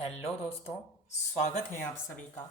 Hello दोस्तों, स्वागत है आप सभी का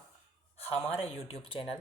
हमारे यूट्यूब चैनल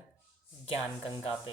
ज्ञान गंगा पे।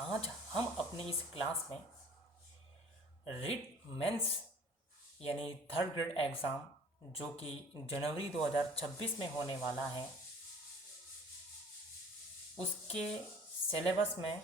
आज हम अपनी इस क्लास में रिट मेंस यानी थर्ड ग्रेड एग्ज़ाम जो कि जनवरी 2026 में होने वाला है, उसके सिलेबस में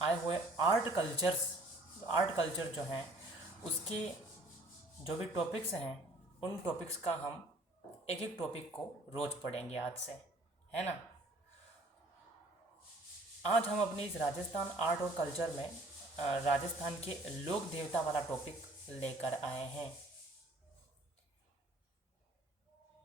आए हुए आर्ट कल्चर जो हैं उसके जो भी टॉपिक्स हैं उन टॉपिक्स का हम एक एक टॉपिक को रोज़ पढ़ेंगे आज से, है ना। आज हम अपनी इस राजस्थान आर्ट और कल्चर में राजस्थान के लोक देवता वाला टॉपिक लेकर आए हैं।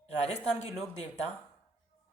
राजस्थान की लोक देवता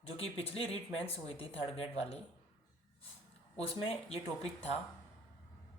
जो कि पिछली रीट मेंस हुई थी थर्ड ग्रेड वाली, उसमें ये टॉपिक था।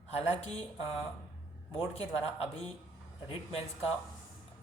हालांकि बोर्ड के द्वारा अभी रीट मेंस का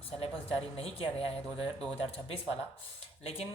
सिलेबस जारी नहीं किया गया है 2026 वाला, लेकिन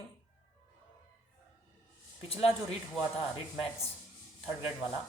पिछला जो रीट हुआ था रीट मैथ्स थर्ड ग्रेड वाला,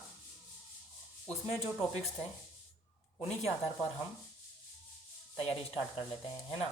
उसमें जो टॉपिक्स थे उन्हीं के आधार पर हम तैयारी स्टार्ट कर लेते हैं, है ना।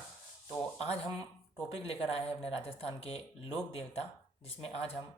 तो आज हम टॉपिक लेकर आए हैं अपने राजस्थान के लोक देवता, जिसमें आज हम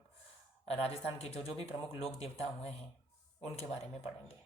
राजस्थान के जो जो भी प्रमुख लोक देवता हुए हैं उनके बारे में पढ़ेंगे,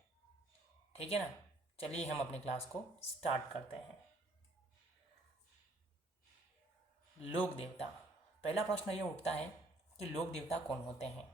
ठीक है ना। चलिए हम अपनी क्लास को स्टार्ट करते हैं। लोक देवता, पहला प्रश्न ये उठता है कि लोक देवता कौन होते हैं,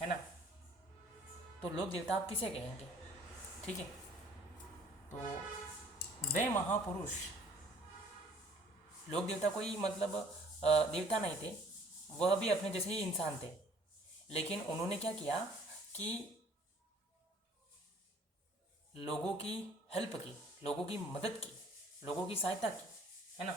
है ना। तो लोक देवता आप किसे कहेंगे, ठीक है। तो वे महापुरुष, लोक देवता कोई मतलब देवता नहीं थे, वह भी अपने जैसे ही इंसान थे, लेकिन उन्होंने क्या किया कि लोगों की हेल्प की, लोगों की मदद की, लोगों की सहायता की, है ना।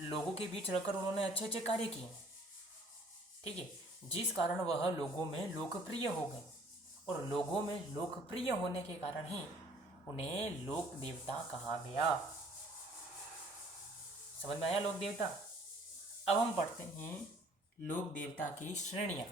लोगों के बीच रहकर उन्होंने अच्छे अच्छे कार्य किए, ठीक है, जिस कारण वह लोगों में लोकप्रिय हो गए। और लोगों में लोकप्रिय होने के कारण ही उन्हें लोक देवता कहा गया। समझ में आया लोक देवता। अब हम पढ़ते हैं लोक देवता की श्रेणियाँ,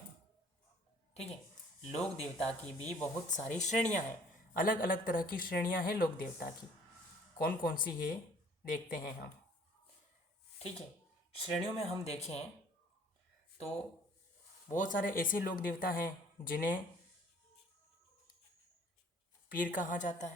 ठीक है। लोक देवता की भी बहुत सारी श्रेणियाँ हैं, अलग अलग तरह की श्रेणियाँ हैं लोक देवता की। कौन कौन सी है देखते हैं हम, ठीक है। श्रेणियों में हम देखें तो बहुत सारे ऐसे लोक देवता हैं जिन्हें पीर कहा जाता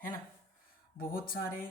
है ना। बहुत सारे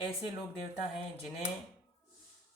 ऐसे लोक देवता हैं जिन्हें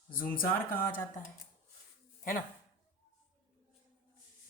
जुंजार कहा जाता है ना,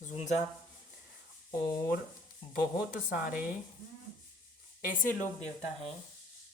जुंजार। और बहुत सारे ऐसे लोक देवता हैं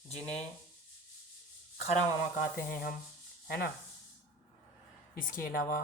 जिन्हें खरा मामा कहते हैं हम, है ना। इसके अलावा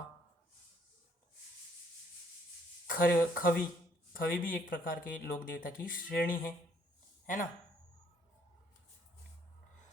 खवी खवी भी एक प्रकार के लोक देवता की श्रेणी है ना।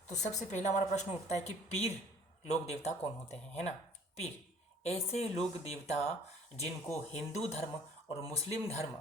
तो सबसे पहला हमारा प्रश्न उठता है कि पीर लोक देवता कौन होते हैं, है ना। पीर ऐसे लोक देवता जिनको हिंदू धर्म और मुस्लिम धर्म,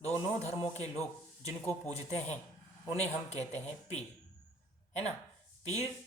दोनों धर्मों के लोग जिनको पूजते हैं उन्हें हम कहते हैं पीर, है ना। पीर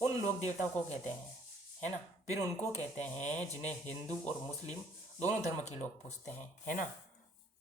उन लोक देवताओं को कहते हैं, है ना। पीर उनको कहते हैं जिन्हें हिंदू और मुस्लिम दोनों धर्म के लोग पूजते हैं, है ना।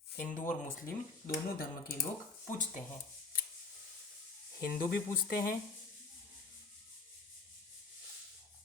हिंदू और मुस्लिम दोनों धर्म के लोग पूजते हैं, हिंदू भी पूजते हैं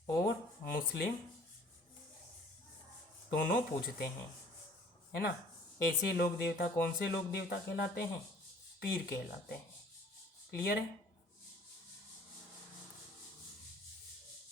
और मुस्लिम दोनों पूजते हैं, है ना। ऐसे लोक देवता कौन से लोक देवता कहलाते हैं, पीर कहलाते हैं। क्लियर है।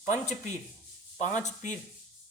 पंच पीर, पांच पीर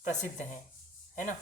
प्रसिद्ध हैं, है ना।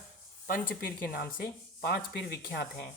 पंच पीर के नाम से पांच पीर विख्यात हैं।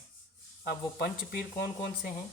अब वो पंच पीर कौन कौन से हैं,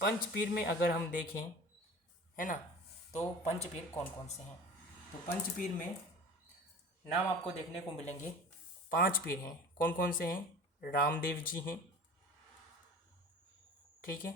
पंच पीर में अगर हम देखें, है ना, तो पंच पीर कौन कौन से हैं। तो पंच पीर में नाम आपको देखने को मिलेंगे, पांच पीर हैं। कौन कौन से हैं, रामदेव जी हैं, ठीक है।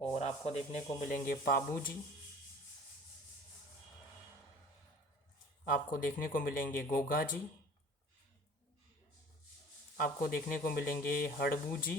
और आपको देखने को मिलेंगे पाबू जी, आपको देखने को मिलेंगे गोगा जी, आपको देखने को मिलेंगे हड़बू जी,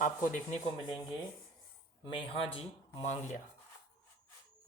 आपको देखने को मिलेंगे मेहा जी मांगलिया,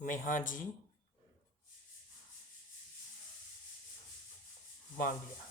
मेहा जी मांगलिया।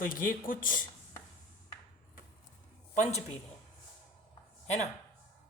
तो ये कुछ पंच पीर हैं, है ना।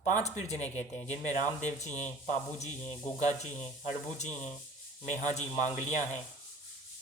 5 पीर जिन्हें कहते हैं, जिनमें रामदेव जी हैं, पाबू जी हैं, गोगा जी हैं, हड़बू जी हैं, मेहा जी, मांगलियाँ हैं,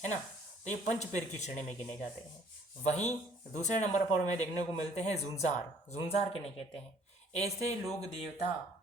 है ना। तो ये पंच पीर की श्रेणी में गिने जाते हैं। वहीं दूसरे नंबर पर हमें देखने को मिलते हैं जुंजार। जुंजार किन्हें कहते हैं? ऐसे लोग देवता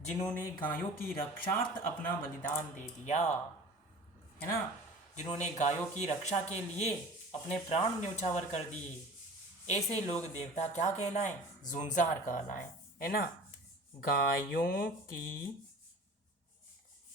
जिन्होंने गायों की रक्षार्थ अपना बलिदान दे दिया, है ना, जिन्होंने गायों की रक्षा के लिए अपने प्राण न्यौछावर कर दिए, ऐसे लोग देवता क्या कहलाएं? जुंजार कहलाएं, है ना। गायों की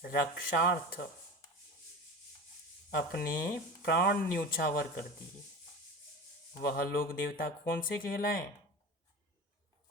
रक्षार्थ अपने प्राण न्यौछावर कर दिए, वह लोग देवता कौन से कहलाएं?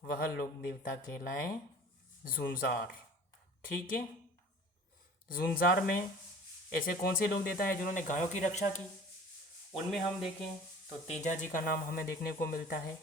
वह लोग देवता कहलाएं जुंजार। ठीक है। जुंजार में ऐसे कौन से लोग देवता है जिन्होंने गायों की रक्षा की? उनमें हम देखें तो तेजा जी का नाम हमें देखने को मिलता है,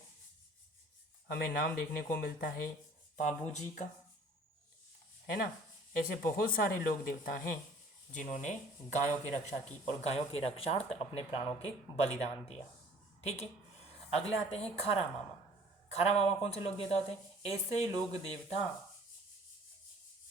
हमें नाम देखने को मिलता है पाबू जी का, है ना। ऐसे बहुत सारे लोग देवता हैं जिन्होंने गायों की रक्षा की और गायों की रक्षार्थ अपने प्राणों के बलिदान दिया। ठीक है। अगले आते हैं खारा मामा। खारा मामा कौन से लोग देवता होते हैं? ऐसे लोग देवता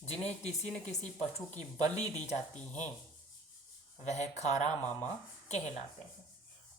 जिन्हें किसी न किसी पशु की बलि दी जाती हैं, वह खारा मामा कहलाते हैं।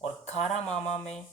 और खारा मामा में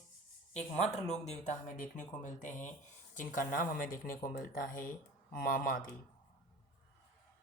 एकमात्र लोक देवता हमें देखने को मिलते हैं जिनका नाम हमें देखने को मिलता है मामादेव।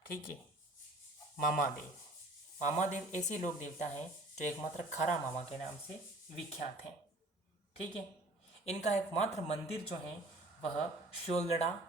ठीक है। मामादेव। मामादेव ऐसे लोक देवता हैं जो एकमात्र खारा मामा के नाम से विख्यात हैं। ठीक है। इनका एकमात्र मंदिर जो है वह शोलड़ा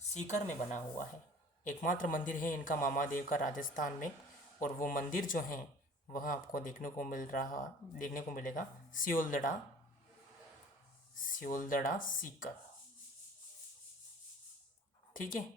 सीकर में बना हुआ है। एकमात्र मंदिर है इनका मामादेव का राजस्थान में, और वो मंदिर जो है वह आपको देखने को मिलेगा सियोलदड़ा सीकर। ठीक है।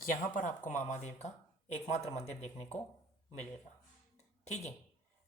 यहाँ पर आपको मामादेव का एकमात्र मंदिर देखने को मिलेगा। ठीक है।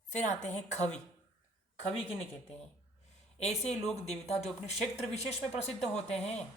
फिर आते हैं खवी। खवी किन्हें कहते हैं? ऐसे लोग देवता जो अपने क्षेत्र विशेष में प्रसिद्ध होते हैं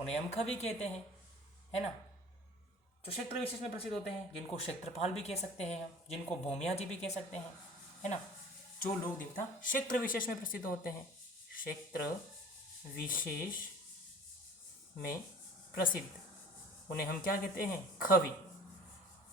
उन्हें हम खवी कहते हैं, है ना। जो क्षेत्र विशेष में प्रसिद्ध होते हैं, जिनको क्षेत्रपाल भी कह सकते हैं हम, जिनको भूमिया जी भी कह सकते हैं, है ना। जो लोग देवता क्षेत्र विशेष में प्रसिद्ध होते हैं, क्षेत्र विशेष में प्रसिद्ध, उन्हें हम क्या कहते हैं? खवी।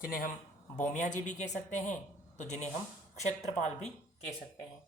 जिन्हें हम भूमिया जी भी कह सकते हैं, तो जिन्हें हम क्षेत्रपाल भी कह सकते हैं।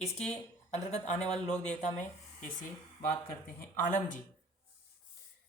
इसके अंतर्गत आने वाले लोक देवता में जैसे बात करते हैं आलम जी।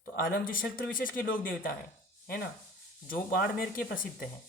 तो आलम जी क्षेत्र विशेष के लोक देवता हैं, है ना, जो बाड़मेर के प्रसिद्ध हैं,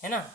है ना।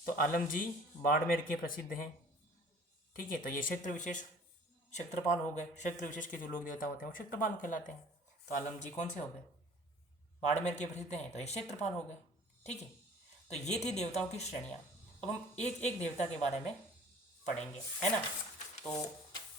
तो आलम जी बाड़मेर के प्रसिद्ध हैं। ठीक है। तो ये क्षेत्र विशेष क्षेत्रपाल हो गए। क्षेत्र विशेष के जो लोक देवता होते हैं वो क्षेत्रपाल कहलाते हैं। तो आलम जी कौन से हो गए? बाड़मेर के प्रसिद्ध हैं, तो ये क्षेत्रपाल हो गए। ठीक है। तो ये थी देवताओं की श्रेणियाँ। अब हम एक एक देवता के बारे में पढ़ेंगे, है ना। तो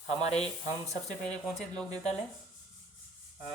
हम सबसे पहले कौन से लोक देवता लें?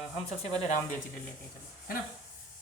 हम सबसे पहले रामदेव जी ले लेते हैं, चलो, है ना।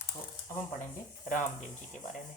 तो अब हम पढ़ेंगे रामदेव जी के बारे में।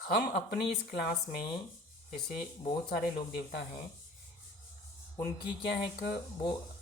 हम अपनी इस क्लास में जैसे बहुत सारे लोक देवता हैं, उनकी क्या है कि वो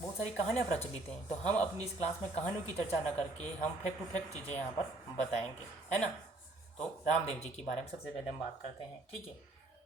बहुत सारी कहानियाँ प्रचलित हैं। तो हम अपनी इस क्लास में कहानियों की चर्चा न करके हम फैक्ट टू फैक्ट चीज़ें यहाँ पर बताएंगे, है ना। तो रामदेव जी के बारे में सबसे पहले हम बात करते हैं। ठीक है।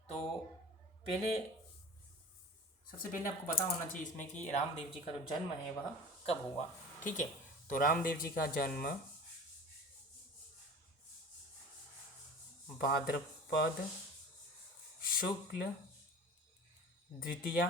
तो सबसे पहले आपको पता होना चाहिए इसमें कि रामदेव जी का जो जन्म है वह कब हुआ। ठीक है। तो रामदेव जी का जन्म भाद्रपद शुक्ल द्वितीया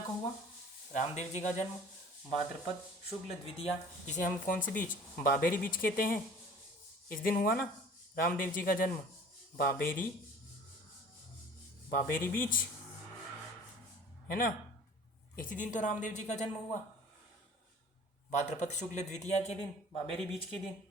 को हुआ। रामदेव जी का जन्म भाद्रपद शुक्ल द्वितीया, जिसे हम कौन से बीज? बाबेरी बीज कहते हैं। इस दिन हुआ ना रामदेव जी का जन्म, बाबेरी बीज, है ना। इसी दिन तो रामदेव जी का जन्म हुआ, भाद्रपद शुक्ल द्वितीया के दिन, बाबेरी बीज के दिन।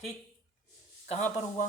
ठीक। कहाँ पर हुआ?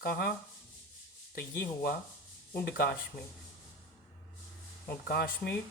कहाँ? तो ये हुआ उंड कश्मीर।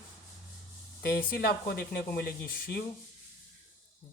तहसील आपको देखने को मिलेगी शिव,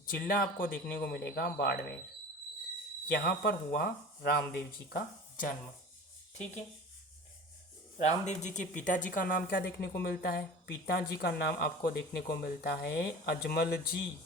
जिला आपको देखने को मिलेगा बाड़मेर। यहाँ पर हुआ रामदेव जी का जन्म। ठीक है। रामदेव जी के पिताजी का नाम क्या देखने को मिलता है? पिताजी का नाम आपको देखने को मिलता है अजमल जी।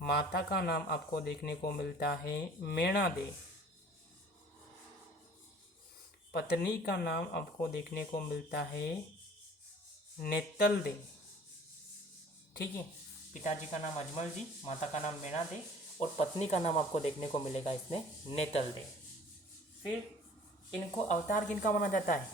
माता का नाम आपको देखने को मिलता है मेणा दे। पत्नी का नाम आपको देखने को मिलता है नेतल दे। ठीक है, पिताजी का नाम अजमल जी, माता का नाम मीणा दे और पत्नी का नाम आपको देखने को मिलेगा इसमें नेतल दे। फिर इनको अवतार किनका माना जाता है?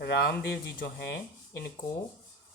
रामदेव जी जो हैं इनको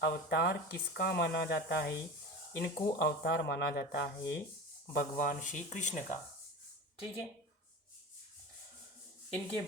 अवतार किसका माना जाता है? इनको अवतार माना जाता है भगवान श्री कृष्ण का। ठीक है, इनके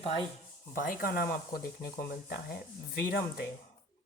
भाई का नाम आपको देखने को मिलता है वीरमदेव।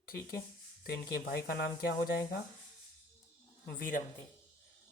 ठीक है, तो इनके भाई का नाम क्या हो जाएगा? वीरमदेव।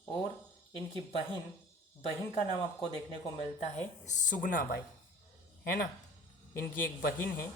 और इनकी बहन का नाम आपको देखने को मिलता है सुगनाबाई, है ना। इनकी एक बहन है,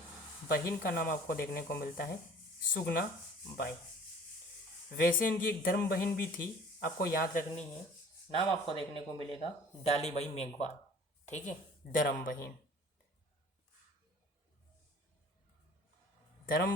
बहन का नाम आपको देखने को मिलता है सुगनाबाई। वैसे इनकी एक धर्म बहन भी थी, आपको याद रखनी है, नाम आपको देखने को मिलेगा डालीबाई मेघवाल। ठीक है, धर्म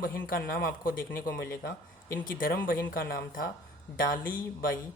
बहन का नाम आपको देखने को मिलेगा, इनकी धर्म बहन का नाम था डालीबाई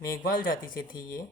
मेघवाल जाति से थी ये।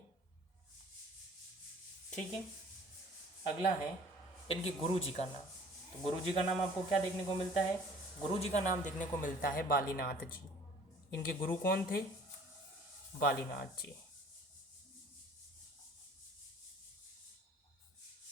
ठीक है, अगला है इनके गुरुजी का नाम। तो गुरुजी का नाम आपको क्या देखने को मिलता है? गुरुजी का नाम देखने को मिलता है बालीनाथ जी। इनके गुरु कौन थे? बालीनाथ जी।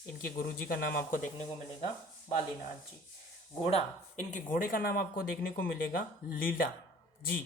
इनके गुरुजी का नाम आपको देखने को मिलेगा बालीनाथ जी। इनके घोड़े का नाम आपको देखने को मिलेगा लीला जी।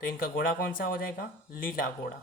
तो इनका घोड़ा कौन सा हो जाएगा? लीला घोड़ा।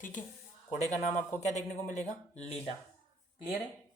ठीक है, घोड़े का नाम आपको क्या देखने को मिलेगा? लीला। क्लियर है?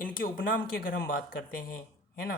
इनके उपनाम की अगर हम बात करते हैं, है ना,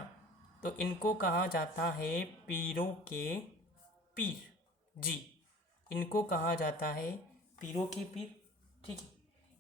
तो इनको कहा जाता है पीरों के पीर जी। इनको कहा जाता है पीरों के पीर। ठीक है,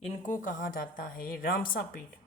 इनको कहा जाता है रामसा पीर।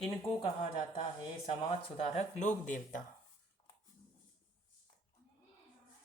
इनको कहा जाता है समाज सुधारक लोक देवता।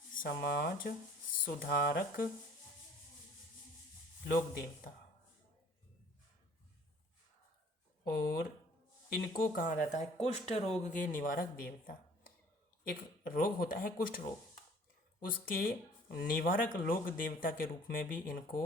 समाज सुधारक लोक देवता। और इनको कहा जाता है कुष्ठ रोग के निवारक देवता। एक रोग होता है कुष्ठ रोग, उसके निवारक लोक देवता के रूप में भी इनको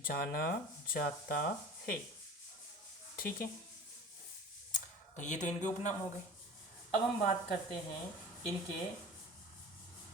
जाना जाता है। ठीक है, तो ये तो इनके उपनाम हो गए। अब हम बात करते हैं इनके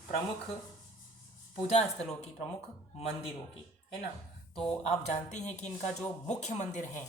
प्रमुख पूजा स्थलों की, प्रमुख मंदिरों की, है ना। तो आप जानते हैं कि इनका जो मुख्य मंदिर है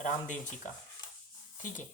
रामदेव जी का, ठीक है,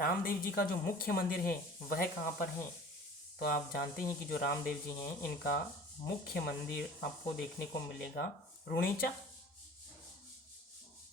रामदेव जी का जो मुख्य मंदिर है वह कहाँ पर है? तो आप जानते हैं कि जो रामदेव जी हैं इनका मुख्य मंदिर आपको देखने को मिलेगा रुणीचा,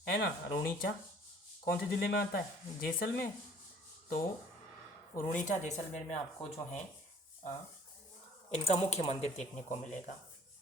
है ना। रुणीचा कौन से जिले में आता है? जैसलमेर। तो रुणीचा जैसलमेर में आपको जो है इनका मुख्य मंदिर देखने को मिलेगा।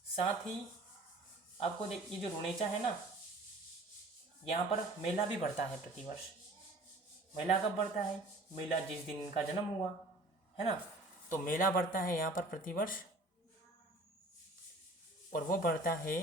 साथ ही आपको ये जो रुणीचा है ना, यहाँ पर मेला भी बढ़ता है प्रतिवर्ष। मेला कब बढ़ता है? मेला जिस दिन इनका जन्म हुआ, है ना, तो मेला बढ़ता है यहाँ पर प्रतिवर्ष। और वो बढ़ता है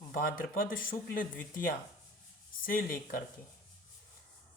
भाद्रपद शुक्ल द्वितीया से लेकर के,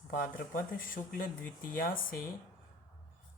भाद्रपद शुक्ल द्वितीया से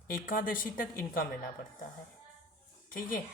एकादशी तक इनका मेला बढ़ता है। ठीक है,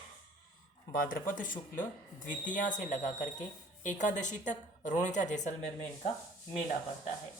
भाद्रपद शुक्ल द्वितीया से लगा करके एकादशी तक रुणीचा जैसलमेर में इनका मेला बढ़ता है।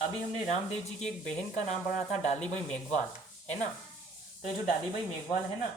अभी हमने रामदेव जी की एक बहन का नाम पढ़ा था डालीबाई मेघवाल, है ना। तो ये जो डालीबाई मेघवाल है ना,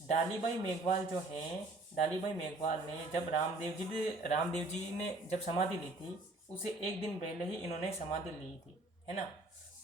डालीबाई मेघवाल जो है, डालीबाई मेघवाल ने जब रामदेव जी ने जब समाधि ली थी, उसे एक दिन पहले ही इन्होंने समाधि ली थी, है ना।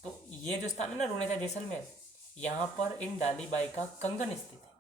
तो ये जो स्थान है ना रुणीचा जैसलमेर, यहाँ पर इन डालीबाई का कंगन स्थित है।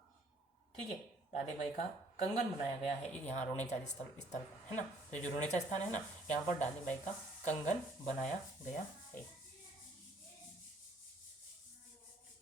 ठीक है, डालीबाई का कंगन बनाया गया है यहाँ रुणीचा स्थल पर, है ना। तो जो रुणीचा स्थान है ना, यहाँ पर डालीबाई का कंगन बनाया गया है।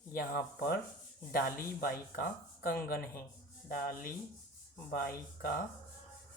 यहाँ पर डालीबाई का कंगन है, डालीबाई का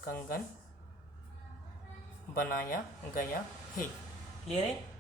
कंगन बनाया गया है। क्लियर है?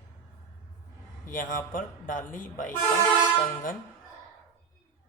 यहाँ पर डालीबाई का कंगन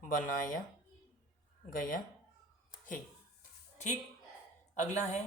बनाया गया है। ठीक, अगला है,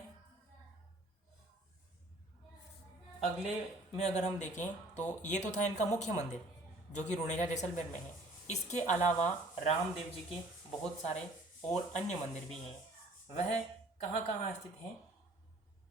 अगले में अगर हम देखें तो ये तो था इनका मुख्य मंदिर जो कि रुणीचा जैसलमेर में है। इसके अलावा रामदेव जी के बहुत सारे और अन्य मंदिर भी हैं। वह कहाँ कहाँ स्थित हैं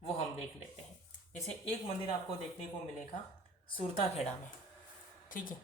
वो हम देख लेते हैं। जैसे एक मंदिर आपको देखने को मिलेगा सुरताखेड़ा में, ठीक है।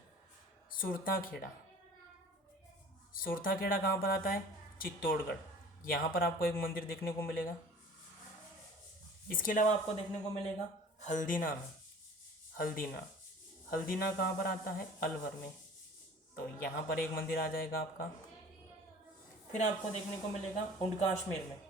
सुरताखेड़ा, सुरताखेड़ा कहाँ पर आता है? चित्तौड़गढ़। यहाँ पर आपको एक मंदिर देखने को मिलेगा। इसके अलावा आपको देखने को मिलेगा हल्दीना में, हल्दीना, हल्दीना कहाँ पर आता है? अलवर में, तो यहाँ पर एक मंदिर आ जाएगा आपका। फिर आपको देखने को मिलेगा उंड कश्मीर में,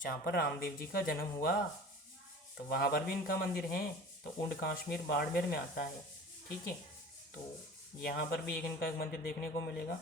जहाँ पर रामदेव जी का जन्म हुआ, तो वहाँ पर भी इनका मंदिर है। तो उंड कश्मीर बाड़मेर में आता है, ठीक है। तो यहाँ पर भी इनका एक मंदिर देखने को मिलेगा।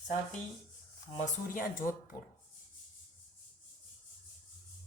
साथ ही मसूरिया जोधपुर,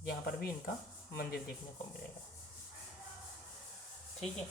यहाँ पर भी इनका मंदिर देखने को मिलेगा, ठीक है।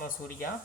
मसूरिया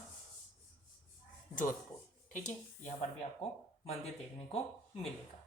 जोधपुर, ठीक है, यहाँ पर भी आपको मंदिर देखने को मिलेगा।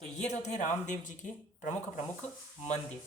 तो ये तो थे रामदेव जी के प्रमुख प्रमुख मंदिर,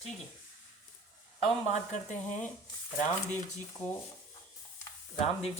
ठीक है। अब हम बात करते हैं रामदेव जी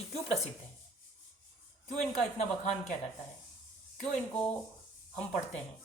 क्यों प्रसिद्ध हैं, क्यों इनका इतना बखान किया जाता है, क्यों इनको हम पढ़ते हैं,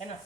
है ना।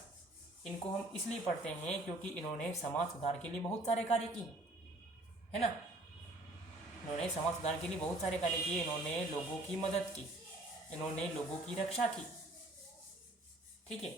इनको हम इसलिए पढ़ते हैं क्योंकि इन्होंने समाज सुधार के लिए बहुत सारे कार्य किए, है ना। इन्होंने समाज सुधार के लिए बहुत सारे कार्य किए, इन्होंने लोगों की मदद की, इन्होंने लोगों की रक्षा की, ठीक है।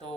तो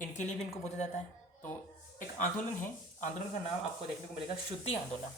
इनके लिए भी इनको पूछा जाता है। तो एक आंदोलन है, आंदोलन का नाम आपको देखने को मिलेगा शुद्धि आंदोलन।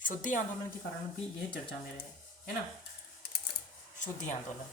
शुद्धि आंदोलन के कारण भी यह चर्चा में रहे, है ना। शुद्धि आंदोलन,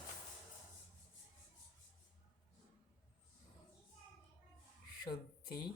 शुद्धि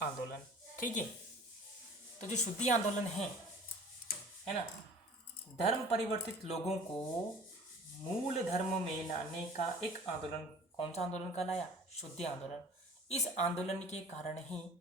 आंदोलन, ठीक है। तो जो शुद्धि आंदोलन है ना, धर्म परिवर्तित लोगों को मूल धर्म में लाने का एक आंदोलन। कौन सा आंदोलन कहलाया? शुद्धि आंदोलन। इस आंदोलन के कारण ही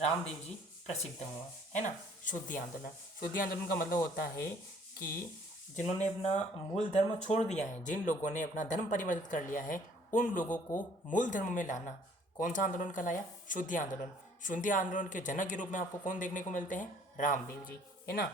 रामदेव जी प्रसिद्ध हुए, है ना। शुद्धि आंदोलन, शुद्धि आंदोलन का मतलब होता है कि जिन्होंने अपना मूल धर्म छोड़ दिया है, जिन लोगों ने अपना धर्म परिवर्तित कर लिया है, उन लोगों को मूल धर्म में लाना। कौन सा आंदोलन कहलाया? शुद्धि आंदोलन। शुद्धि आंदोलन के जनक के रूप में आपको कौन देखने को मिलते हैं? रामदेव जी, है ना।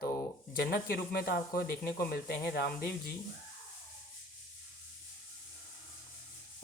तो जनक के रूप में तो आपको देखने को मिलते हैं रामदेव जी।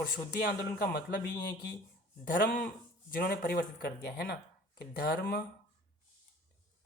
और शुद्धि आंदोलन का मतलब ही है कि धर्म जिन्होंने परिवर्तित कर दिया, है ना, कि धर्म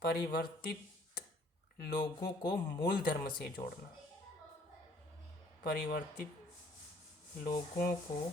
परिवर्तित लोगों को मूल धर्म से जोड़ना, परिवर्तित लोगों को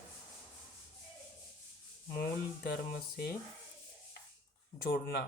मूल धर्म से जोड़ना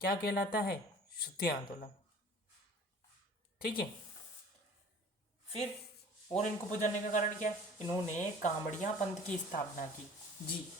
क्या कहलाता है? शुद्धि आंदोलन, ठीक है। फिर और इनको पुकारने का कारण क्या है? इन्होंने कामड़िया पंथ की स्थापना की। जी,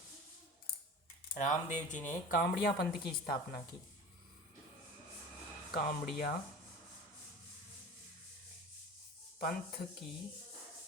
रामदेव जी ने कामड़िया पंथ की स्थापना की। कामड़िया पंथ की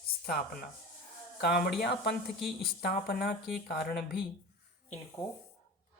स्थापना, कामड़िया पंथ की स्थापना के कारण भी इनको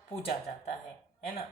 पूजा जाता है ना।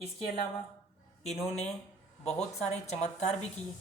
इसके अलावा इन्होंने बहुत सारे चमत्कार भी किए,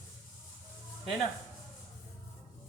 है ना।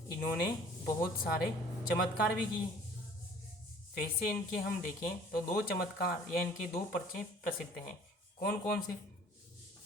इन्होंने बहुत सारे चमत्कार भी किए। वैसे इनके हम देखें तो 2 चमत्कार या इनके 2 पर्चे प्रसिद्ध हैं। कौन कौन से?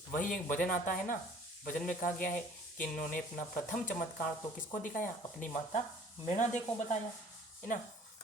वही एक भजन आता है ना, भजन में कहा गया है कि इन्होंने अपना प्रथम चमत्कार तो किसको दिखाया? अपनी माता मीणा दे को बताया, है ना।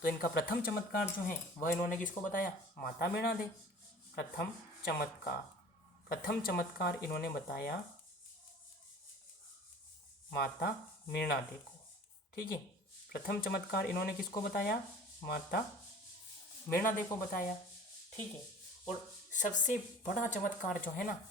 तो इनका प्रथम चमत्कार जो है वह इन्होंने किसको बताया? माता मीणा दे। प्रथम चमत्कार इन्होंने बताया माता मीणा दे को, ठीक है। प्रथम चमत्कार इन्होंने किसको बताया? माता मीणा दे को बताया, ठीक है। और सबसे बड़ा चमत्कार जो है ना,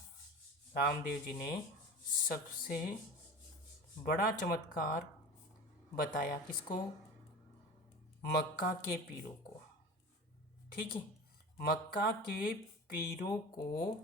रामदेव जी ने सबसे बड़ा चमत्कार बताया किसको? मक्का के पीरों को, ठीक है। मक्का के पीरों को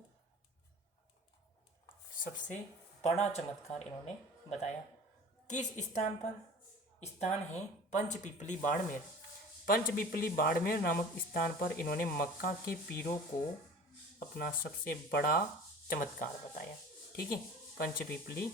सबसे बड़ा चमत्कार इन्होंने बताया। किस स्थान पर? स्थान है पंचपीपली बाड़मेर। पंचपीपली बाड़मेर नामक स्थान पर इन्होंने मक्का के पीरों को अपना सबसे बड़ा चमत्कार बताया, ठीक है। पंचपीपली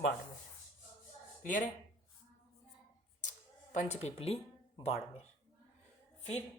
बाड़मेर, क्लियर है? पंचपीपली बाड़मेर। फिर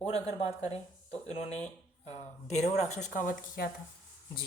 और अगर बात करें तो इन्होंने भैरव राक्षस का वध किया था। जी,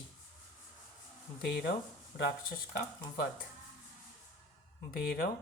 भैरव राक्षस का वध, भैरव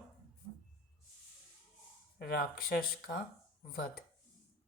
राक्षस का वध।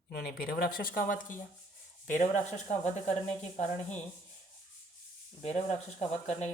इन्होंने भैरव राक्षस का वध किया। भैरव राक्षस का वध करने के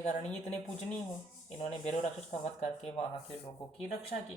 कारण ही इतने पूजनीय हो। इन्होंने भैरव राक्षस का वध करके वहाँ के लोगों की रक्षा की।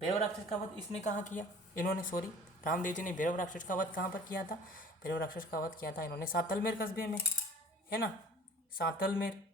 भैरव राक्षस का वध इसने कहाँ किया? रामदेव जी ने भैरव राक्षस का वध कहाँ पर किया था? भैरव राक्षस का वध किया था इन्होंने सातलमेर कस्बे में, है ना, सातलमेर,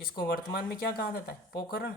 जिसको वर्तमान में क्या कहा जाता है? पोखरण।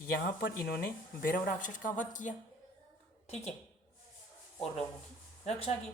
यहाँ पर इन्होंने भैरव राक्षस का वध किया, ठीक है, और लोगों की रक्षा की।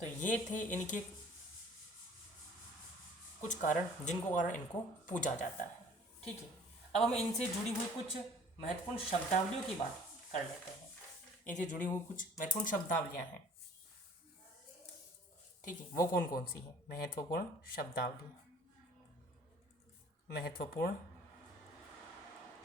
तो ये थे इनके कुछ कारण जिनको कारण इनको पूजा जाता है, ठीक है। अब हम इनसे जुड़ी हुई कुछ महत्वपूर्ण शब्दावलियों की बात कर लेते हैं। इनसे जुड़ी हुई कुछ महत्वपूर्ण शब्दावलियां हैं, ठीक है। वो कौन कौन सी है? महत्वपूर्ण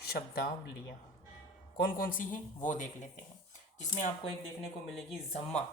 शब्दावलियां कौन कौन सी हैं वो देख लेते हैं। जिसमें आपको एक देखने को मिलेगी जम्मा।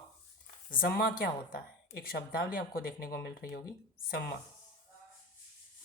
जम्मा क्या होता है? एक शब्दावली आपको देखने को मिल रही होगी, जम्मा।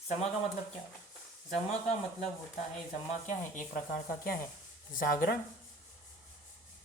जम्मा का मतलब क्या होता है? जम्मा का मतलब होता है, जम्मा क्या है? एक प्रकार का क्या है? जागरण,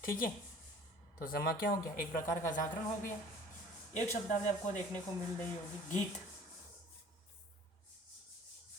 ठीक है। तो जम्मा क्या हो गया? एक प्रकार का जागरण हो गया। एक शब्दावली आपको देखने को मिल रही होगी गीत।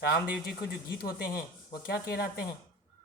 रामदेव जी को जो गीत होते हैं वो क्या कहलाते हैं?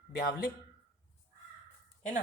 ब्यावले, है ना।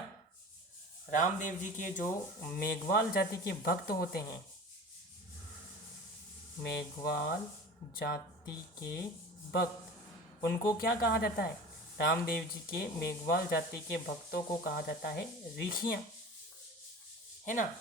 रामदेव जी के जो मेघवाल जाति के भक्त होते हैं, मेघवाल जाति के भक्त, उनको क्या कहा जाता है? रामदेव जी के मेघवाल जाति के भक्तों को कहा जाता है ऋषियां, है ना।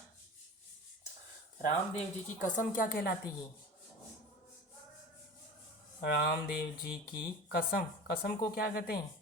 रामदेव जी की कसम क्या कहलाती है? रामदेव जी की कसम, कसम को क्या कहते हैं?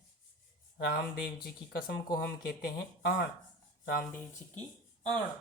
रामदेव जी की कसम को हम कहते हैं आण, रामदेव जी की आण।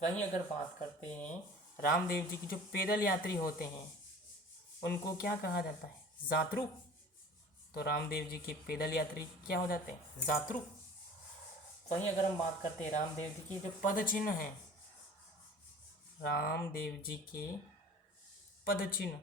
वहीं अगर बात करते हैं रामदेव जी की जो पैदल यात्री होते हैं उनको क्या कहा जाता है? जातरू। तो रामदेव जी के पैदल यात्री क्या हो जाते हैं? जातरू। वहीं अगर हम बात करते हैं रामदेव जी की जो पद चिन्ह हैं, रामदेव जी के पद चिन्ह,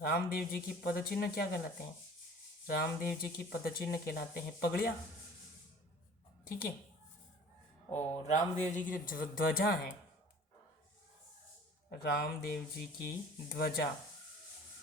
रामदेव जी की पद चिन्ह क्या कहलाते हैं? रामदेव जी की पद चिन्ह कहलाते हैं पगड़िया, ठीक है। और रामदेव जी की जो ध्वजा है, रामदेव जी की ध्वजा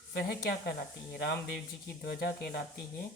वह क्या कहलाती है? रामदेव जी की ध्वजा कहलाती है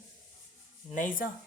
नैजा,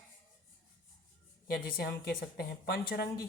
या जिसे हम कह सकते हैं पंचरंगी।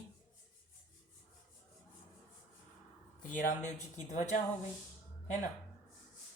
तो ये रामदेव जी की ध्वजा हो गई, है ना।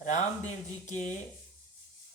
रामदेव जी के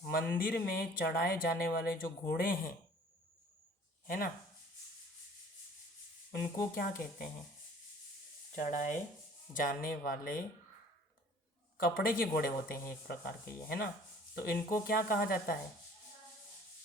मंदिर में चढ़ाए जाने वाले जो घोड़े हैं, है ना, उनको क्या कहते हैं? चढ़ाए जाने वाले कपड़े के घोड़े होते हैं एक प्रकार के, ये, है ना। तो इनको क्या कहा जाता है?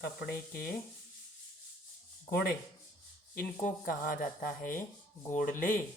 कपड़े के घोड़े। इनको कहा जाता है घोड़ले।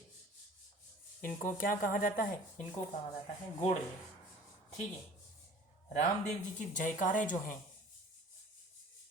इनको क्या कहा जाता है? इनको कहा जाता है घोड़ले, ठीक है। रामदेव जी की जयकारे जो हैं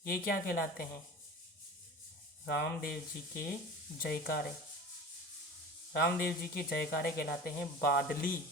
ये क्या कहलाते हैं? रामदेव जी के जयकारे, रामदेव जी के जयकारे कहलाते हैं बादली,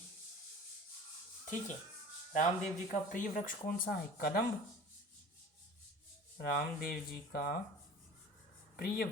ठीक है। रामदेव जी का प्रिय वृक्ष कौन सा है? कदम्ब। रामदेव जी का प्रिय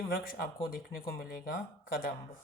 वृक्ष आपको देखने को मिलेगा कदम्ब।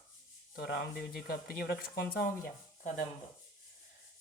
तो रामदेव जी का प्रिय वृक्ष कौन सा हो गया? कदम्ब।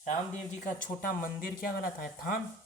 रामदेव जी का छोटा मंदिर क्या कहलाता है? थान।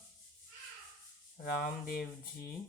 रामदेव जी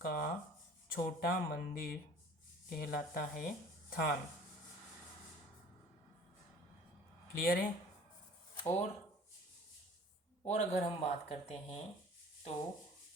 का छोटा मंदिर कहलाता है थान, क्लियर है। और अगर हम बात करते हैं तो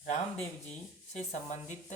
रामदेव जी से संबंधित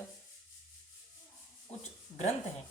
कुछ ग्रंथ हैं,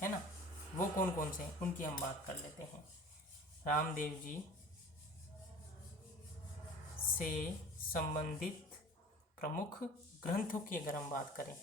है ना, वो कौन कौन से हैं उनकी हम बात कर लेते हैं। रामदेव जी से संबंधित प्रमुख ग्रंथों की अगर हम बात करें,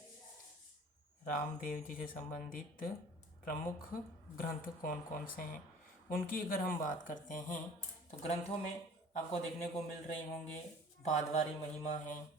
रामदेव जी से संबंधित प्रमुख ग्रंथ कौन कौन से हैं उनकी अगर हम बात करते हैं तो ग्रंथों में आपको देखने को मिल रहे होंगे भादवारी महिमा है,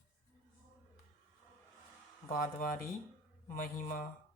भादवारी महिमा,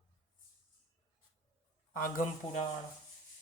आगम पुराण,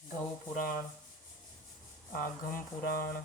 गौ पुराण, आगम पुराण,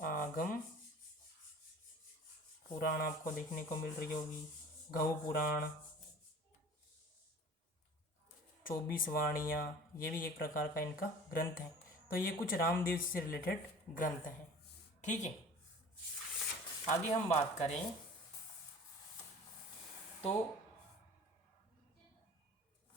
आगम पुराण आपको देखने को मिल रही होगी। गौ पुराण, 24 वाणियाँ, ये भी एक प्रकार का इनका ग्रंथ है। तो ये कुछ रामदेव से रिलेटेड ग्रंथ हैं। ठीक है, आगे हम बात करें तो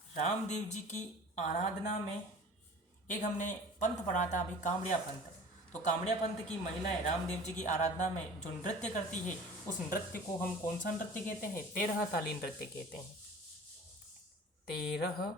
रामदेव जी की आराधना में एक हमने पंथ पढ़ा था अभी, कांवड़िया पंथ। तो कांवड़िया पंथ की महिलाएं रामदेव जी की आराधना में जो नृत्य करती है, उस नृत्य को हम कौन सा नृत्य कहते हैं? 13 ताली नृत्य कहते हैं। 13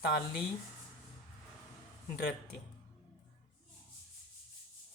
ताली नृत्य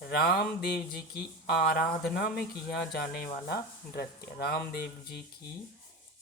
रामदेव जी की आराधना में किया जाने वाला नृत्य। रामदेव जी की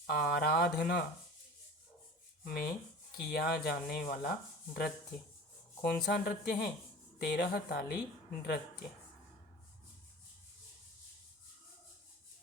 आराधना में किया जाने वाला नृत्य कौन सा नृत्य है? 13 ताली नृत्य।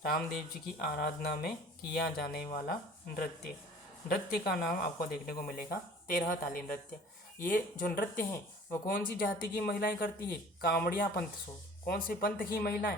रामदेव जी की आराधना में किया जाने वाला नृत्य, नृत्य का नाम आपको देखने को मिलेगा 13 ताली नृत्य। ये जो नृत्य हैं वो कौन सी जाति की महिलाएं करती है? कांवड़िया पंथ से। कौन से पंथ की महिलाएं?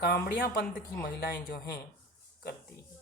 कांवड़िया पंथ की महिलाएं जो हैं करती है।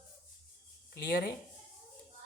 क्लियर है?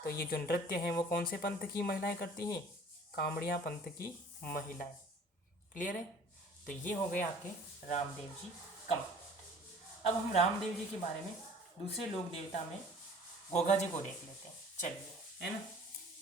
तो ये जो नृत्य हैं वो कौन से पंथ की महिलाएं करती हैं? कांवड़िया पंथ की महिलाएं। क्लियर है? तो ये हो गए आपके रामदेव जी कम। अब हम रामदेव जी के बारे में दूसरे लोक देवता में गोगा जी को देख लेते हैं। चलिए, है ना,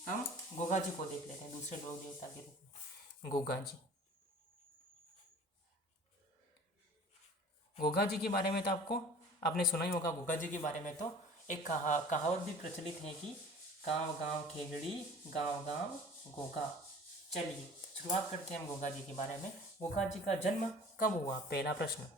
हम गोगा जी को देख लेते हैं दूसरे लोक देवता के रूप में। गोगा जी, गोगा जी के बारे में तो आपने सुना ही होगा। गोगा जी के बारे में तो एक कहावत भी प्रचलित है कि गांव गांव खेगड़ी, गांव गांव गोगा। चलिए शुरुआत करते हैं हम गोगा जी के बारे में। गोगा जी का जन्म कब हुआ? पहला प्रश्न,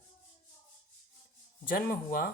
जन्म हुआ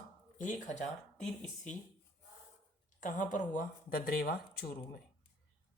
1003 ईस्वी। कहाँ पर हुआ? ददरेवा चूरू में।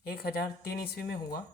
1003 ईस्वी में हुआ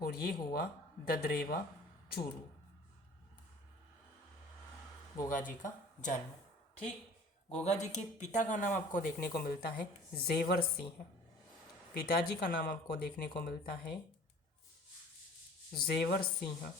और ये हुआ ददरेवा चूरू, गोगा जी का जन्म। ठीक, गोगा जी के पिता का नाम आपको देखने को मिलता है जेवर सिंह। पिताजी का नाम आपको देखने को मिलता है जेवर सिंह।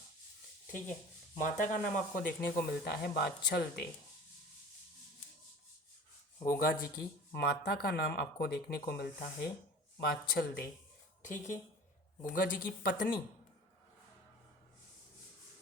ठीक है, माता का नाम आपको देखने को मिलता है बाछल दे। गोगा जी की माता का नाम आपको देखने को मिलता है बाछल दे। ठीक है, गोगा जी की पत्नी,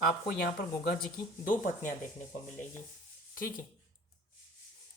आपको यहाँ पर गोगा जी की 2 पत्नियां देखने को मिलेगी। ठीक है,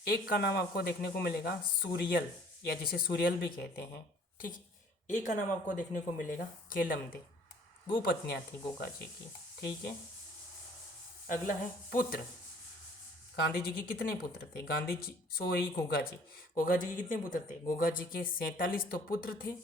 एक का नाम आपको देखने को मिलेगा सूरियल, या जिसे सूर्यल भी कहते हैं। ठीक है, एक का नाम आपको देखने को मिलेगा केलमदे। 2 पत्नियां थी गोगा जी की। ठीक है, अगला है पुत्र। गांधी जी के कितने पुत्र थे? गोगा जी के कितने पुत्र थे? गोगा जी के 47 तो पुत्र थे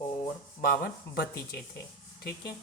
और 52 भतीजे थे। ठीक है,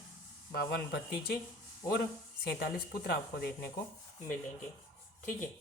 52 भतीजे और 47 पुत्र आपको देखने को मिलेंगे। ठीक है,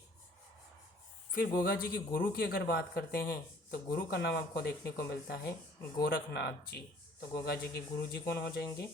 फिर गोगा जी के गुरु की अगर बात करते हैं तो गुरु का नाम आपको देखने को मिलता है गोरखनाथ जी। तो गोगा जी के गुरु जी कौन हो जाएंगे?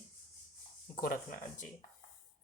गोरखनाथ जी।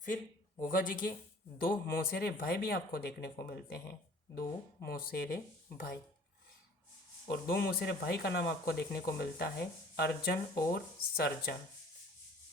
फिर गोगा जी के 2 मौसेरे भाई भी आपको देखने को मिलते हैं, 2 मौसेरे भाई। और 2 मौसेरे भाई का नाम आपको देखने को मिलता है अर्जन और सर्जन।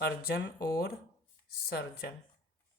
अर्जन और सर्जन।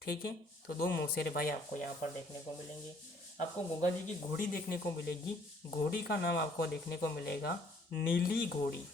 ठीक है, तो 2 मौसेरे भाई आपको यहाँ पर देखने को मिलेंगे। आपको गोगा जी की घोड़ी देखने को मिलेगी। घोड़ी का नाम आपको देखने को मिलेगा नीली घोड़ी।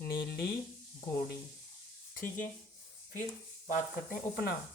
नीली घोड़ी। ठीक है, फिर बात करते हैं उपनाम।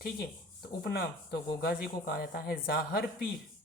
ठीक है, तो उपनाम तो गोगा जी को कहा जाता है जाहर पीर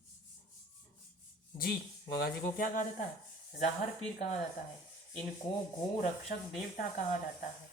जी। गोगा जी को क्या कहा जाता है? जाहर पीर कहा जाता है। इनको गो रक्षक देवता कहा जाता है।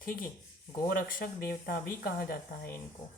ठीक है, गो रक्षक देवता भी कहा जाता है इनको।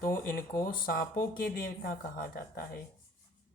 तो इनको सांपों के देवता कहा जाता है।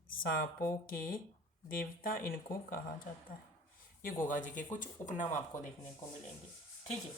सांपों के देवता इनको कहा जाता है। ये गोगा जी के कुछ उपनाम आपको देखने को मिलेंगे। ठीक है,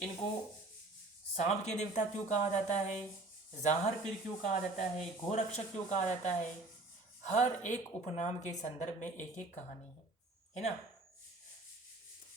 इनको सांप के देवता क्यों कहा जाता है? जाहर पीर क्यों कहा जाता है? गोरक्षक क्यों कहा जाता है? हर एक उपनाम के संदर्भ में एक एक कहानी है ना।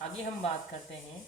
आगे हम बात करते हैं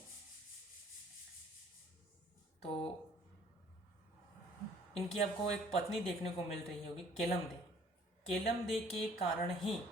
तो इनकी आपको एक पत्नी देखने को मिल रही होगी केलमदे। केलमदे के कारण ही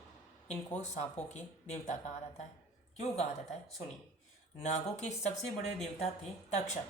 इनको सांपों के देवता कहा जाता है। क्यों कहा जाता है? सुनिए, नागों के सबसे बड़े देवता थे तक्षक।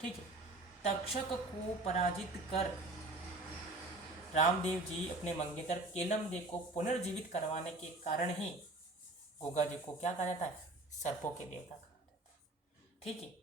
ठीक है, तक्षक को पराजित कर रामदेव जी अपने मंगेतर केलमदेव को पुनर्जीवित करवाने के कारण ही गोगा जी को क्या कहा जाता है, सर्पों के देवता कहा जाता है। ठीक है,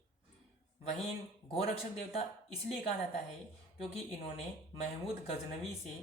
वहीं गोरक्षक देवता इसलिए कहा जाता है क्योंकि इन्होंने महमूद गजनवी से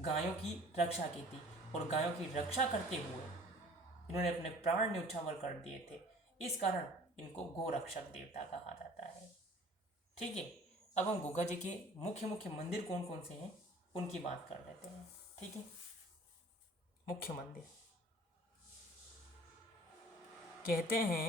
गायों की रक्षा की थी और गायों की रक्षा करते हुए इन्होंने अपने प्राण न्यौछावर कर दिए थे, इस कारण इनको गोरक्षक देवता कहा जाता है। ठीक है, अब हम गोगा जी के मुख्य मुख्य मंदिर कौन कौन से हैं उनकी बात कर लेते हैं। ठीक है, मुख्य मंदिर कहते हैं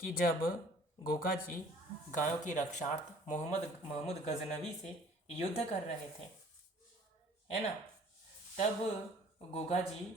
कि जब गोगा जी गायों की रक्षार्थ महमूद गजनवी से युद्ध कर रहे थे, है ना, तब गोगा जी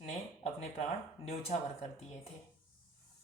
ने अपने प्राण न्यौछावर कर दिए थे।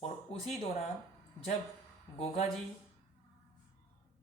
और उसी दौरान जब गोगा जी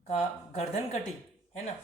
का गर्दन कटी, है ना,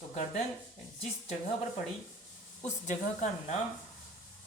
तो गर्दन जिस जगह पर पड़ी उस जगह का नाम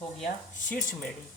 हो गया शीर्षमेढ़ी।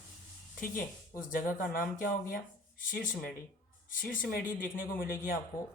ठीक है, उस जगह का नाम क्या हो गया, शीर्षमेढ़ी। शीर्षमेढ़ी देखने को मिलेगी आपको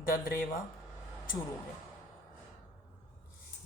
ददरेवा चूरू में।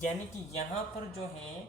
यानी कि यहाँ पर जो है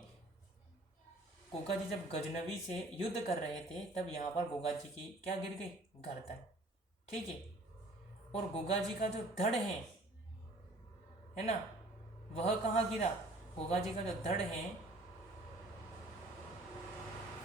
गोगा जी जब गजनवी से युद्ध कर रहे थे तब यहाँ पर गोगा जी की क्या गिर गई, गर्दन। ठीक है, और गोगा जी का जो धड़ है ना, वह कहाँ गिरा, गोगा जी का जो धड़ है,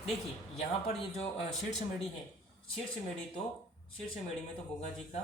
देखिए यहाँ पर ये जो शीर्षमेढ़ी है, शीर्षमेढ़ी में तो गोगा जी का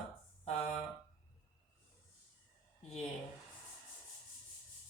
ये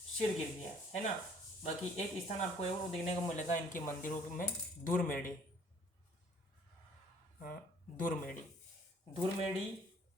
सिर गिर गया, है ना। बाकी एक स्थान आपको और देखने को मिलेगा इनके मंदिरों में, दूरमेढ़ी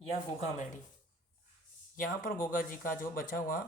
या गोगा मेढ़ी। यहाँ पर गोगा जी का जो बचा हुआ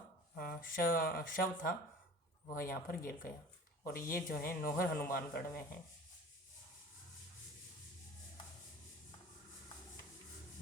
शव था वह यहाँ पर गिर गया, और ये जो है नोहर हनुमानगढ़ में है,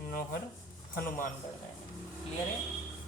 नोहर हनुमानगढ़ में है। क्लियर है,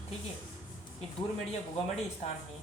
ठीक है। ये दूरमेढ़ी या गोगामेढ़ी स्थान है।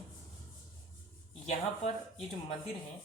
यहाँ पर ये जो मंदिर है,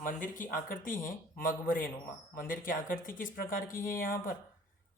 मंदिर की आकृति है मकबरे नुमा। मंदिर की आकृति किस प्रकार की है,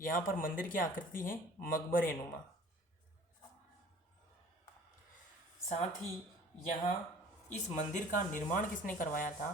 यहाँ पर मंदिर की आकृति है मकबरे नुमा। साथ ही यहाँ इस मंदिर का निर्माण किसने करवाया था,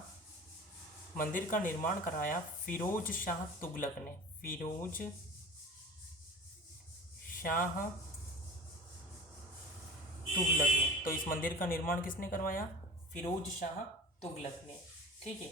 मंदिर का निर्माण कराया फिरोज शाह तुगलक ने। फिरोज शाह तुगलक ने। तो इस मंदिर का निर्माण किसने करवाया, फिरोज शाह तुगलक ने। ठीक है,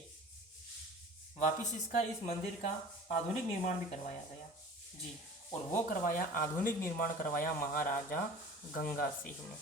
वापिस इस मंदिर का आधुनिक निर्माण भी करवाया गया जी, और वो आधुनिक निर्माण करवाया महाराजा गंगा सिंह ने।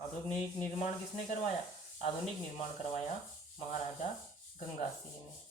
आधुनिक निर्माण किसने करवाया, आधुनिक निर्माण करवाया महाराजा गंगा सिंह ने।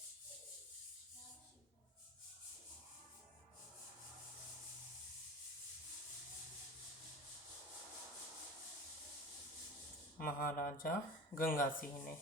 महाराजा गंगा सिंह ने।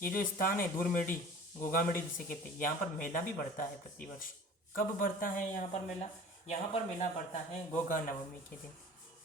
ये जो स्थान है दूरमेढ़ी, गोगामेढ़ी जिसे कहते हैं, यहाँ पर मेला भी बढ़ता है प्रतिवर्ष। कब बढ़ता है यहाँ पर मेला, यहाँ पर मेला बढ़ता है गोगा नवमी के दिन।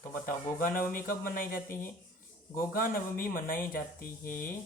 तो बताओ गोगा नवमी कब मनाई जाती है, गोगा नवमी मनाई जाती है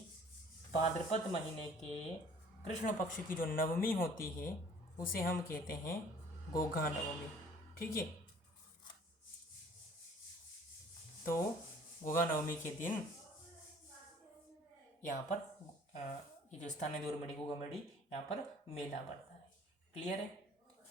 भाद्रपद महीने के कृष्ण पक्ष की जो नवमी होती है उसे हम कहते हैं गोगा नवमी। ठीक है, तो गोगा नवमी के दिन यहाँ पर ये जो स्थान है दूरमेढ़ी गोगामेढ़ी, यहाँ पर मेला बढ़ता है। क्लियर है,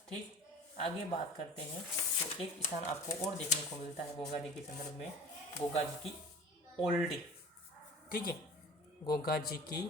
ठीक। आगे बात करते हैं तो एक स्थान आपको और देखने को मिलता है गोगा जी के संदर्भ में, गोगा जी की ओल्डी। ठीक है, गोगा जी की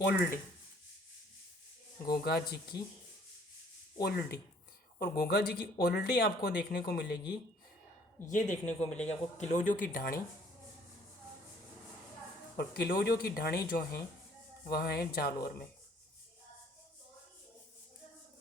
ओल्डी, गोगा जी की ओल्डी। और गोगा जी की ओल्डी आपको देखने को मिलेगी, ये देखने को मिलेगी आपको किलोजों की ढाणी। और किलोजों की ढाणी जो है वह है जालोर में।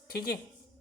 ठीक है,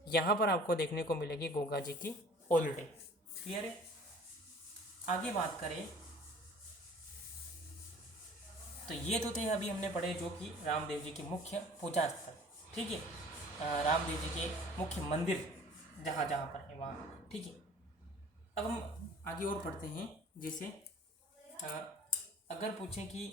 यहाँ पर आपको देखने को मिलेगी गोगा जी की ओल्डी। क्लियर है। आगे बात करें तो ये तो थे अभी हमने पढ़े जो कि रामदेव जी के मुख्य पूजा स्थल। ठीक है, रामदेव जी के मुख्य मंदिर जहाँ जहाँ पर है वहाँ। ठीक है, अब हम आगे और पढ़ते हैं, जैसे अगर पूछें कि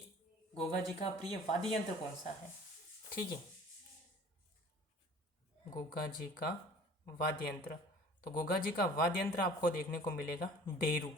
गोगा जी का प्रिय वाद्य यंत्र कौन सा है, ठीक है, गोगा जी का वाद्य यंत्र, तो गोगा जी का वाद्य यंत्र आपको देखने को मिलेगा डेरू।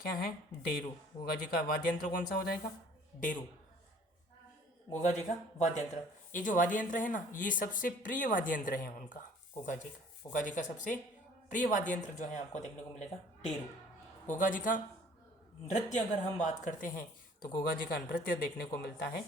क्या है? डेरू। गोगा जी का वाद्य यंत्र कौन सा हो जाएगा? डेरू। गोगा जी का वाद्य यंत्र, ये जो वाद्य यंत्र है ना, ये सबसे प्रिय वाद्य यंत्र है उनका, गोगा जी का। गोगा जी का सबसे प्रिय वाद्य यंत्र जो है आपको देखने को मिलेगा डेरू। गोगा जी का नृत्य अगर हम बात करते हैं तो गोगा जी का नृत्य देखने को मिलता है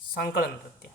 सांकड़ नृत्य।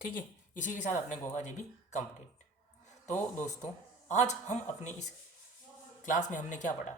ठीक है, इसी के साथ अपने गोगा जी भी कंप्लीट। तो दोस्तों, आज हम अपनी इस क्लास में हमने क्या पढ़ा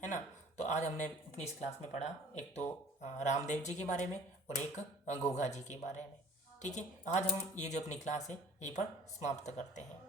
है ना, तो आज हमने अपनी इस क्लास में पढ़ा एक तो रामदेव जी के बारे में और एक गोगा जी के बारे में। ठीक है, आज हम ये जो अपनी क्लास है यहीं पर समाप्त करते हैं।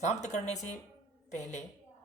समाप्त करने से पहले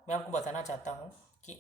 मैं आपको बताना चाहता हूँ कि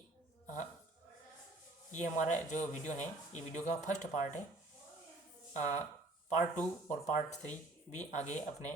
ये हमारा जो वीडियो है, ये वीडियो का फर्स्ट पार्ट है। पार्ट 2 और पार्ट 3 भी आगे अपने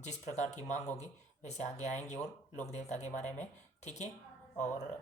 जिस प्रकार की मांग होगी वैसे आगे आएंगे और लोक देवता के बारे में। ठीक है, और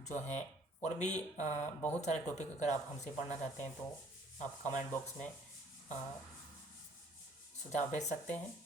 जो हैं और भी बहुत सारे टॉपिक अगर आप हमसे पढ़ना चाहते हैं तो आप कमेंट बॉक्स में सुझाव भेज सकते हैं।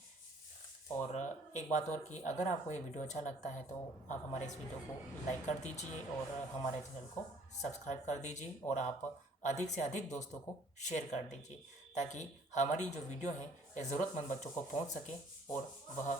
और एक बात और कि अगर आपको ये वीडियो अच्छा लगता है तो आप हमारे इस वीडियो को लाइक कर दीजिए और हमारे चैनल को सब्सक्राइब कर दीजिए और आप अधिक से अधिक दोस्तों को शेयर कर दीजिए ताकि हमारी जो वीडियो है ये ज़रूरतमंद बच्चों को पहुंच सके और वह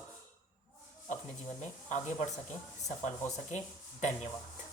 अपने जीवन में आगे बढ़ सकें, सफल हो सके। धन्यवाद।